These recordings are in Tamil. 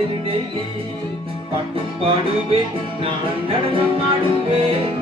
டெய்லி டெய்லி பாட்டு பாடுவேன் நான் நடனம் ஆடுவேன்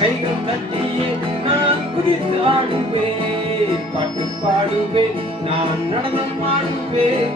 கைகள் தட்டியே நான் குதித்து ஆடுவேன் பாட்டு பாடுவேன் நான் நடனம் ஆடுவேன்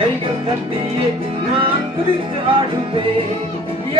கைகள் தட்டியே நான் குதித்து ஆடுவேன்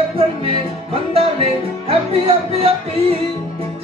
எப்பவுமே வந்தாலே ஹாப்பி ஹாப்பி ஹாப்பி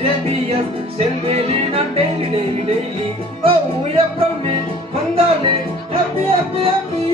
ஜேபிஎஸ் செல்வேனே நான் டெய்லி டெய்லி டெய்லி ஓ எப்பவுமே வந்தாலே ஹாப்பி ஹாப்பி ஹாப்பி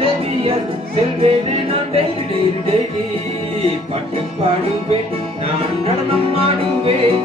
ஜேபிஎஸ் செல்வேனே நான் டெய்லி டெய்லி டெய்லி பாட்டு பாடுவேன் நான் நடனம் ஆடுவேன்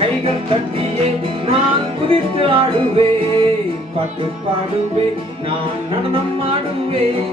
கைகள் தட்டியே நான் குதித்து ஆடுவேன் பாட்டு பாடுவேன் நான் நடனம் ஆடுவேன்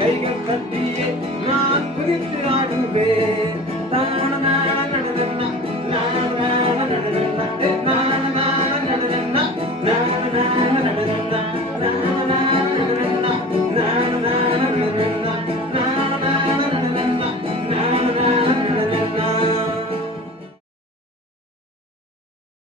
கைகள் தட்டியே நான் குதித்து ஆடுவேன்